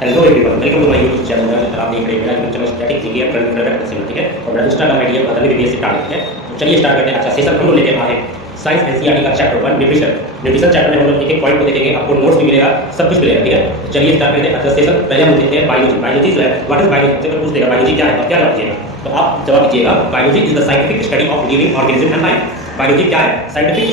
Hello everyone, welcome to my YouTube channel. आप देख रहे हैं मेरा YouTube channel static GK and current affair Excel, ठीक है। और मेरा इंस्टाग्राम आईडी है पता नहीं बीएससी टारगेट, ठीक है। तो चलिए स्टार्ट करते हैं। अच्छा, सेशन हम लोग लेके आए साइंस एनसीईआरटी का चैप्टर 1 न्यूट्रिशन चैप्टर में हम लोग एक पॉइंट को देखेंगे, आपको नोट्स भी मिलेगा, सब कुछ मिलेगा, ठीक है। तो चलिए स्टार्ट करते हैं। अच्छा, सेशन पहले हम देखते हैं बायोलॉजी जो है, व्हाट इज बायोलॉजी। अगर पूछ देगा बायोलॉजी क्या है तो क्या जवाब दीजिएगा? तो आप जवाब दीजिएगा biology is the scientific study of living organism and life. Biology क्या है? साइंटिफिक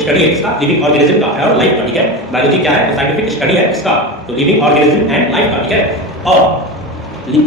स्टडी है किसका? लिविंग ऑर्गेनिज्म का और लाइफ का, ठीक है। बायोलॉजी क्या है? साइंटिफिक स्टडी है किसका? तो लिविंग ऑर्गेनिज्म एंड लाइफ का, ठीक है। और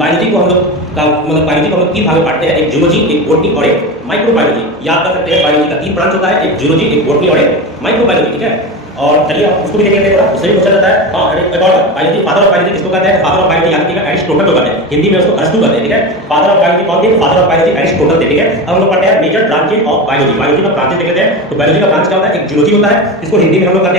बायोलॉजी को हम लोग का मतलब बायोलॉजी को हम लोग तीन भाग में बांटते हैं, एक जूलॉजी, एक बॉटनी और एक माइक्रोबायोलॉजी। याद कर सकते हैं बायोलॉजी का तीन ब्रांच होता है, एक जूलॉजी, एक बॉटनी और एक माइक्रोबायोलॉजी, ठीक है। और चलिए आप उसको भी देखेंगे थोड़ा, उससे भी क्वेश्चन आता है। हां, एक और बायोलॉजी, फादर ऑफ बायोलॉजी किसको कहते हैं? फादर ऑफ बायोलॉजी याद रखिएगा एरिस्टोटल को कहते हैं, हिंदी में उसको अरस्तु कहते हैं, ठीक है। फादर ऑफ बायोलॉजी कौन थे? फादर ऑफ बायोलॉजी एरिस्टोटल थे, ठीक है। अब हम लोग पढ़ते हैं major branches of biology. Biology का ब्रांचेस देखते हैं। तो बायोलॉजी का ब्रांच क्या होता है? एक जूलॉजी होता है, इसको हिंदी में हम लोग कहते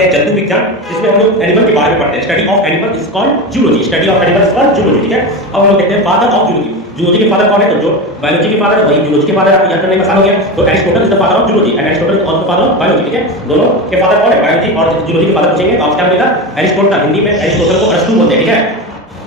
हैं जंतु विज्ञान। इसमें हम लोग एनिमल के बारे में पढ़ते हैं, study of animal is called zoology, study of animal is called zoology, ठीक है। अब हम लोग देखते हैं फादर ऑफ जूलॉजी। जूलॉजी के फादर कौन है? तो जो बायोलॉजी के फादर है वही जूलॉजी के फादर, आपको याद करने में आसान हो गया। तो Aristotle is the father of zoology and Aristotle is also father of biology, ठीक है। दोनों के फादर कौन है? बायोलॉजी और जूलॉजी के फादर पूछेंगे तो आप क्या मिलेगा? एरिस्टोटल, हिंदी में एरिस्टोटल को अरस्तु बोलते हैं, ठीक है।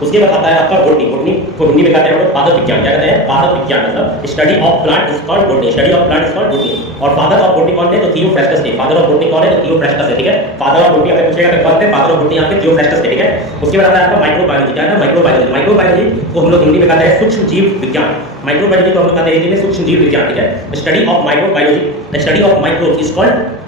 उसके बाद आता है आपका बॉटनी। बॉटनी को हिंदी में कहते हैं पादप विज्ञान। क्या कहते हैं? पादप विज्ञान, मतलब study of plant is called botany, study of plant is called botany. और फादर ऑफ बॉटनी कौन थे? तो थियोफ्रास्टस थे। फादर ऑफ बॉटनी कौन है? तो थियोफ्रास्टस है, ठीक है। फादर ऑफ बॉटनी अगर पूछेगा तो कौन थे? फादर ऑफ बॉटनी आपके थियोफ्रास्टस थे, ठीक है। उसके बाद आता है आपका माइक्रोबायोलॉजी। क्या है? माइक्रोबायोलॉजी। माइक्रोबायोलॉजी को हम लोग हिंदी में कहते हैं सूक्ष्म जीव विज्ञान। माइक्रोबायोलॉजी को हम लोग कहते हैं हिंदी में सूक्ष्म जीव विज्ञान, ठीक है। Study of microbiology, the study of microbes is called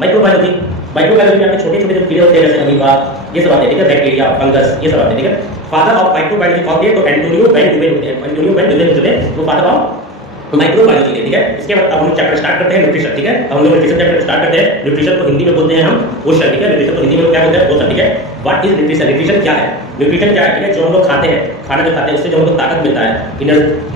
microbiology. Microbiology में आपके छोटे-छोटे जो कीड़े होते हैं जैसे अमीबा, ये सब आते हैं, ठीक है। बैक्टीरिया, फंगस, ये सब आते हैं, ठीक है। फादर ऑफ माइक्रोबायोलॉजी कौन थे? तो एंटोनियो वैन ड्यूवेन होते हैं। एंटोनियो वैन ड्यूवेन जो थे वो फादर ऑफ माइक्रोबायोलॉजी थे, ठीक है। इसके बाद अब हम चैप्टर स्टार्ट करते हैं न्यूट्रिशन, ठीक है। हम लोग न्यूट्रिशन चैप्टर स्टार्ट करते हैं। न्यूट्रिशन को हिंदी में बोलते हैं हम पोषण, ठीक है। न्यूट्रिशन को हिंदी में क्या बोलते हैं? पोषण, ठीक है। What is nutrition? न्यूट्रिशन क्या है? न्यूट्रिशन क्या है? ठीक है, जो हम लोग खाते हैं, खाना जो खाते हैं उससे जो हमको ताकत मिलता है,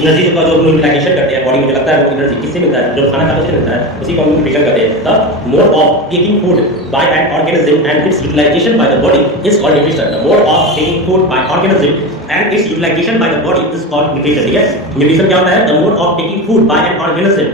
एनर्जी का जो यूटिलाइजेशन करते हैं बॉडी में, जो लगता है वो एनर्जी किससे मिलता है? जो खाना खाते हैं मिलता है, उसी को हम न्यूट्रिशन कहते हैं। The mode of taking food by an organism and its utilization by the body is called nutrition. The mode of taking food by organism and its utilization by the body is called nutrition, ठीक है। Nutrition क्या होता है? the mode of taking food by an organism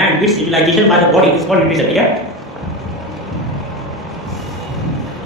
and its utilization by the body is called nutrition, ठीक है।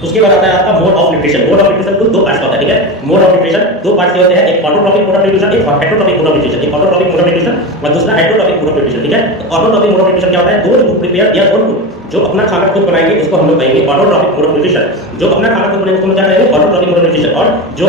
उसके बाद आता है आपका mode of nutrition. Mode of nutrition कुल दो पार्ट्स का होता है, ठीक है। मोड ऑफ न्यूट्रिशन दो पार्ट्स के होते हैं, एक ऑटोट्रॉपिक मोड ऑफ न्यूट्रिशन, एक हेटरोट्रॉपिक मोड ऑफ न्यूट्रिशन। एक ऑटोट्रॉपिक मोड ऑफ न्यूट्रिशन और दूसरा हेटरोट्रॉपिक मोड ऑफ न्यूट्रिशन, ठीक है। तो ऑटोट्रॉपिक मोड ऑफ न्यूट्रिशन क्या होता है? दो to prepare their own food, जो अपना खाना खुद बनाएंगे उसको हम लोग कहेंगे ऑटोट्रॉपिक मोड ऑफ न्यूट्रिशन। जो अपना खाना खुद बनाएंगे उसको हम क्या कहेंगे? Autotrophic mode of nutrition. और जो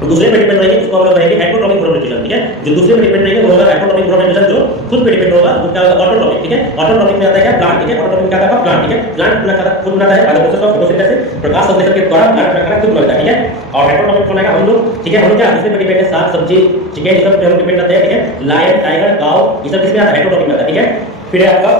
दूसरे पे डिपेंड रहेंगे उसको हम लोग कहेंगे हेटरोट्रॉपिक मोड ऑफ न्यूट्रिशन, ठीक है। जो दूसरे पे डिपेंड रहेंगे वो होगा हेटरोट्रॉपिक मोड ऑफ न्यूट्रिशन, जो खुद पे डिपेंड होगा वो क्या होगा? ऑटोट्रॉपिक, ठीक है। ऑटोट्रॉपिक में आता है क्या? प्लांट, ठीक है। ऑटोट्रॉपिक में क्या आता है? प्लांट, ठीक है। प्लांट अपना खाना खुद बनाता है by the process of photosynthesis, प्रकाश संश्लेषण के द्वारा प्लांट अपना खाना खुद बनाता है, ठीक है। और हेटरोट्रॉपिक बनाएगा हम लोग, ठीक है। हम लोग क्या दूसरे पे डिपेंड है, साग सब्जी, चिकन, ये सब पे हम डिपेंड करते हैं, ठीक है। लायन, टाइगर, काऊ, ये सब किसमें आता है? हेटरोट्रॉपिक में आता है, ठीक है। फिर है आपका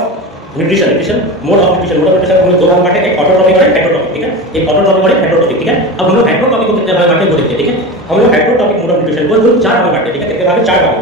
nutrition. Nutrition mode of nutrition. Mode of nutrition हम लोग दो भाग बांटे, एक ऑटोट्रॉपिक और एक हेटरोट्रॉपिक, ठीक है। एक ऑटोट्रॉपिक और एक हेटरोट्रॉपिक, ठीक है। अब हम लोग हेटरोट्रॉपिक को कितने भाग बांटे वो देखते हैं, ठीक है। हम लोग हेटरोट्रॉपिक मोड ऑफ न्यूट्रिशन को कुल 4 भाग बांटते हैं, ठीक है। कितने भाग? 4 भाग।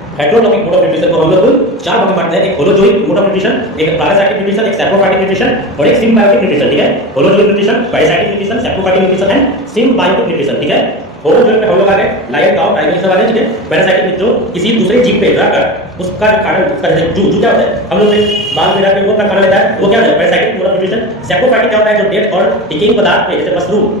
हेटरोट्रॉपिक मोड ऑफ न्यूट्रिशन को हम लोग कुल 4 भाग में बांटते हैं, एक होलोजोइक मोड ऑफ न्यूट्रिशन, एक पैरासाइटिक न्यूट्रिशन, एक सैप्रोफाइटिक न्यूट्रिशन और एक सिम्बायोटिक न्यूट्रिशन, ठीक है। Holozoic nutrition, parasitic nutrition, saprophytic nutrition and symbiotic nutrition, ठीक है। होलोजोइक में हम लोग आ गए लायन, काऊ, टाइगर, ये सब आ गए, ठीक है। पैरासाइटिक में जो किसी दूसरे जीव पे रहकर उसका खाना, उसका जू क्या होता है? हम लोग बाल में रहकर वो अपना खाना लेता है, वो क्या होता है? Parasitic mode of nutrition. Saprophytic क्या होता है? जो डेड और डिकेइंग पदार्थ पे जैसे मशरूम,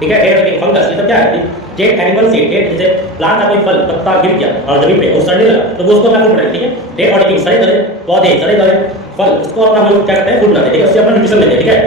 ठीक है, डेड और फंगस, ये सब क्या है? डेड एनिमल से, डेड जैसे प्लांट का कोई फल पत्ता गिर गया और जमीन पे और सड़ने लगा तो वो उसको अपना फूड बनाएगा, ठीक है। डेड और डिकेइंग सड़े गले पौधे, सड़े गले फल, उसको अपना हम लोग क्या करते हैं? फूड बनाते हैं, ठीक है। उससे अपना न्यूट्रिशन लेते हैं, ठीक है।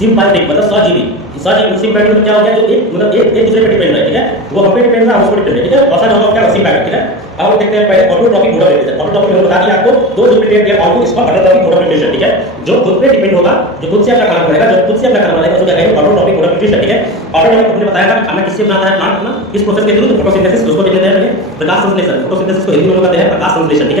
सिम्बायोटिक मतलब सजीवी। सजीवी सिम्बायोटिक क्या हो गया? जो एक मतलब एक दूसरे पे डिपेंड है, ठीक है। वो हम पे डिपेंड है, हम उस पर डिपेंड है, ठीक है। ऐसा होगा क्या? सिम्बायोटिक, ठीक है। अब हम देखते हैं पहले autotrophic mode of nutrition. Autotrophic में बता दिया आपको, दो जो प्रिपेयर देयर ऑन इसका ऑटोट्रॉपिक मोड ऑफ न्यूट्रिशन, ठीक है। जो खुद पे डिपेंड होगा, जो खुद से अपना खाना बनाएगा, जो खुद से अपना खाना बनाएगा उसको क्या कहेंगे? ऑटोट्रॉपिक मोड ऑफ न्यूट्रिशन, ठीक है। ऑटोट्रॉपिक हमने बताया था कि खाना किससे बनाता है? प्लांट अपना इस प्रोसेस के थ्रू, तो फोटोसिंथेसिस उसको कहते हैं, प्रकाश संश्लेषण। फोटोसिंथेसिस को हिंदी में कहते हैं प्रकाश संश्लेषण, ठीक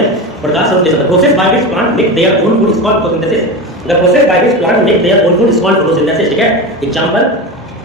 है। प्रकाश संश्लेषण, the process by which plant make their own food is called photosynthesis. The process by which plant make their own food is called photosynthesis, ठीक है। एग्जांपल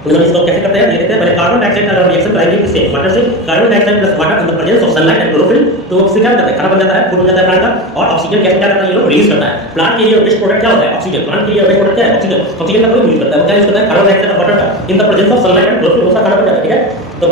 मतलब इसको कैसे करते हैं ये देखते हैं। पहले कार्बन डाइऑक्साइड का रिएक्शन कराएंगे किससे? वाटर से। Carbon dioxide plus water in the presence of sunlight and chlorophyll, तो वो किससे क्या करता है? खाना बन जाता है, फूड बन जाता है प्लांट का। और ऑक्सीजन गैस क्या करता है? ये लोग रिलीज करता है। प्लांट के लिए वेस्ट प्रोडक्ट क्या होता है? ऑक्सीजन। प्लांट के लिए वेस्ट प्रोडक्ट क्या है? ऑक्सीजन। ऑक्सीजन का कोई यूज करता है, वो क्या यूज करता है? कार्बन डाइऑक्साइड और वाटर का in the presence of sunlight and chlorophyll, उसका खाना बन जाता है, ठीक है। तो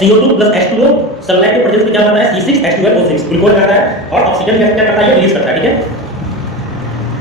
CO2 प्लस H2O सनलाइट के प्रेजेंस में क्या होता है? C6H12O6 ग्लूकोज आता है और ऑक्सीजन गैस क्या करता है? ये रिलीज करता है, ठीक है।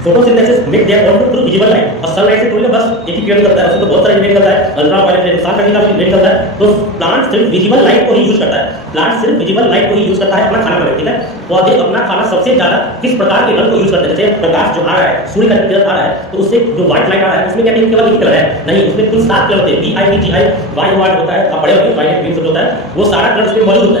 Photosynthesis make their on through visible light, और सनलाइट से थोड़ी ना बस एक ही किरण करता है, उसमें तो बहुत सारे इमेज करता है, अल्ट्रावायलेट रे नुकसान करने का भी इमेज करता है। तो प्लांट सिर्फ विजिबल लाइट को ही यूज करता है, प्लांट सिर्फ विजिबल लाइट को ही यूज करता है अपना खाना बनाने, ठीक है। पौधे अपना खाना सबसे ज्यादा किस प्रकार के रंग को यूज करते हैं, जैसे प्रकाश जो आ रहा है, सूर्य का किरण आ रहा है, तो उससे जो व्हाइट लाइट आ रहा है उसमें क्या केवल एक कलर है नहीं, उसमें कुल 7 कलर होते हैं, VITGI वाई वर्ड होता है, आप पढ़े होंगे वायलेट ग्रीन होता है, वो सारा कलर उसमें मौजूद होता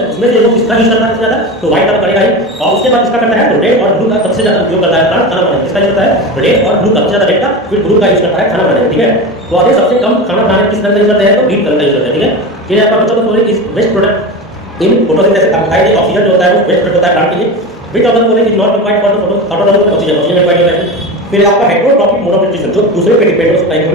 है। उसमें से वो किसका यूज करता है सबसे ज्यादा, तो व्हाइट का करेगा ही, और उसके बाद इसका करता है तो रेड और ब्लू का सबसे ज्यादा उपयोग करता है खाना बनाने, किसका यूज करता है, रेड और ब्लू का सबसे ज्यादा, रेड का फिर ब्लू का यूज करता है खाना बनाने, ठीक है। पौधे सबसे कम खाना बनाने किस तरह का यूज करते हैं, तो ग्रीन कलर का यूज करते हैं, ठीक है। फिर आपका बच्चों को is best product in photosynthesis, आप बताइए ऑक्सीजन जो होता है वो बेस्ट प्रोडक्ट होता है प्लांट के लिए, which of the following is not required for the photosynthesis, oxygen, oxygen required होता है। फिर आपका हेटेरोट्रॉपिक मोड ऑफ न्यूट्रिशन जो दूसरे पे डिपेंड हो सकता है, हम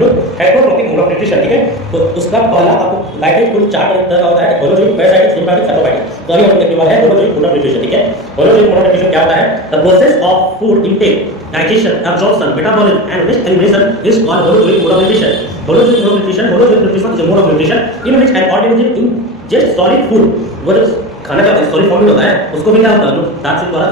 लोग हेटेरोट्रॉपिक मोड ऑफ न्यूट्रिशन, ठीक है। तो उसका पहला आपको लाइटेड कुल 4 तरह का होता है, होलोजोइक, पैरासाइटिक, सिम्बायोटिक, साइटोबायोटिक। तो अभी हम देखने वाले हैं होलोजोइक मोड ऑफ न्यूट्रिशन, ठीक है। होलोजोइक मोड ऑफ न्यूट्रिशन क्या होता है, the process of food intake, digestion, absorption, metabolism and waste elimination is called holozoic mode of nutrition. Holozoic mode of nutrition is a mode of nutrition in which an organism ingests solid food, वो जो खाना का solid form में होता है उसको भी क्या होता है, दांत से द्वारा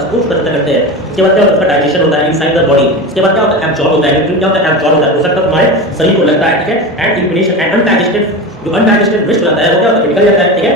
उसको प्रस्तुत करते हैं। उसके बाद क्या होता है, उसका डाइजेशन होता है इनसाइड द बॉडी। उसके बाद क्या होता है, एब्जॉर्ब होता है, न्यूट्रिएंट क्या होता है, एब्जॉर्ब होता है, पोषक तत्व हमारे शरीर को लगता है, ठीक है। एंड इलिमिनेशन एंड अनडाइजेस्टेड, जो अनडाइजेस्टेड वेस्ट होता है वो क्या होता है, निकल जाता है, ठीक है।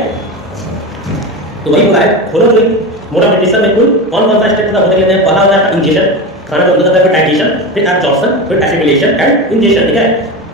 तो वही होता है होलोजोइक मोड ऑफ न्यूट्रिशन में कुल कौन-कौन सा स्टेप होता है, बताइए। पहला होता है इंजेक्शन, खाना को अंदर जाता है, फिर डाइजेशन, फिर एब्जॉर्प्शन, फिर एसिमिलेशन एंड इंजेक्शन, ठीक है।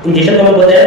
इंजेक्शन को हम बोलते हैं,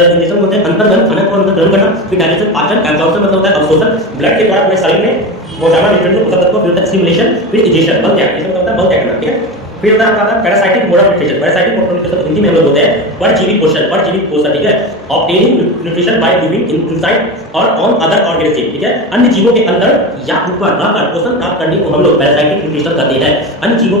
इंजेक्शन बोलते हैं अंतर्गत खाना को अंदर ग्रहण करना, फिर डाइजेशन पाचन, एब्जॉर्प्शन मतलब होता है अवशोषण, ब्लड के द्वारा अपने शरीर में पहुंचाना न्यूट्रिएंट को, पोषक तत्व को, फिर एसिमिलेशन, फिर इंजेक्शन, बल त्याग, इसका मतलब होता है बल त्याग करना, ठीक है। फिर होता है आपका parasitic mode of nutrition, parasitic mode of nutrition Hindi में हम लोग बोलते हैं परजीवी पोषण, ठीक है। Obtaining nutrition by living inside और ऑन अदर ऑर्गेनिज्म, ठीक है। अन्य जीवों के अंदर या ऊपर रहकर पोषण प्राप्त करने को हम लोग पैरासाइटिक न्यूट्रिशन कहते हैं। अन्य जीवों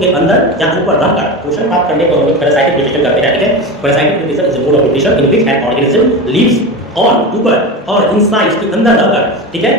के अंदर या ऊपर रहकर पोषण प्राप्त करने को हम लोग पैरासाइटिक न्यूट्रिशन कहते हैं, ठीक है। Parasitic nutrition is a mode of nutrition in which an organism lives on, ऊपर, और इनसाइड, के अंदर रहकर, ठीक है,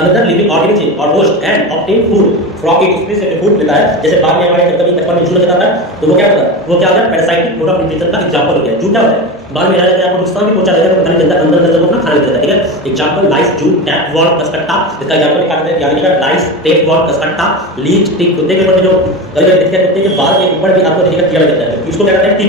another living organism or host and obtain food from it, उसमें से फूड लेता है। जैसे बाद में हमारे कभी बचपन में जूं लगता था तो वो क्या होता है, वो क्या होता है, पैरासाइटिक मोड ऑफ न्यूट्रिशन का एग्जांपल हो गया। जूं क्या होता है, बाद में जाकर आपको नुकसान भी पहुंचा देगा, तो अंदर अंदर जब अपना खाना लेता है, ठीक है। एग्जांपल लाइस, जूं, टैप वॉर्म, कसकट्टा, इसका एग्जांपल निकालते हैं, यानी कि लाइस, टैप वॉर्म, कसकट्टा, लीच, टिक, कुत्ते के ऊपर जो कभी देखते हैं, कुत्ते के बाल के ऊपर भी आपको देखिएगा कीड़ा लगता है, इसको क्या कहते हैं, टिक,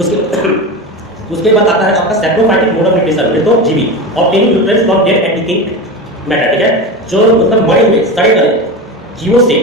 TICK। उसके बाद आता है आपका सैप्रोफाइटिक मोड ऑफ न्यूट्रिशन, ये तो जीवी, obtaining nutrients from dead and decaying matter, ठीक है। जो मतलब मरे हुए सड़े गले जीवों से,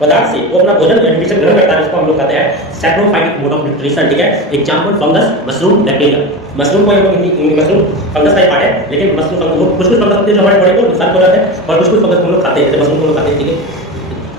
पदार्थ से वो अपना भोजन न्यूट्रिशन ग्रहण करता है, जिसको हम लोग कहते हैं सैप्रोफाइटिक मोड ऑफ न्यूट्रिशन, ठीक है। Example fungus, mushroom, bacteria. Mushroom को हम लोग हिंदी मशरूम फंगस का ही पार्ट है, लेकिन मशरूम कुछ फंगस होते हैं जो हमारे बॉडी को नुकसान पहुंचाते हैं, और कुछ फंगस हम लोग खाते हैं, जैसे मशरूम को लोग खाते हैं, ठीक है।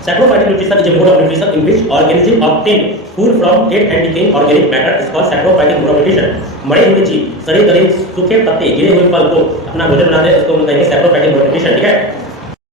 Saprophytic nutrition is a mode of nutrition in which organism obtain food from dead and decaying organic matter is called saprophytic mode of nutrition. मरे हुए जीव, सड़े गले, सूखे पत्ते, गिरे हुए फल को अपना भोजन बनाते हैं, उसको हम कहेंगे saprophytic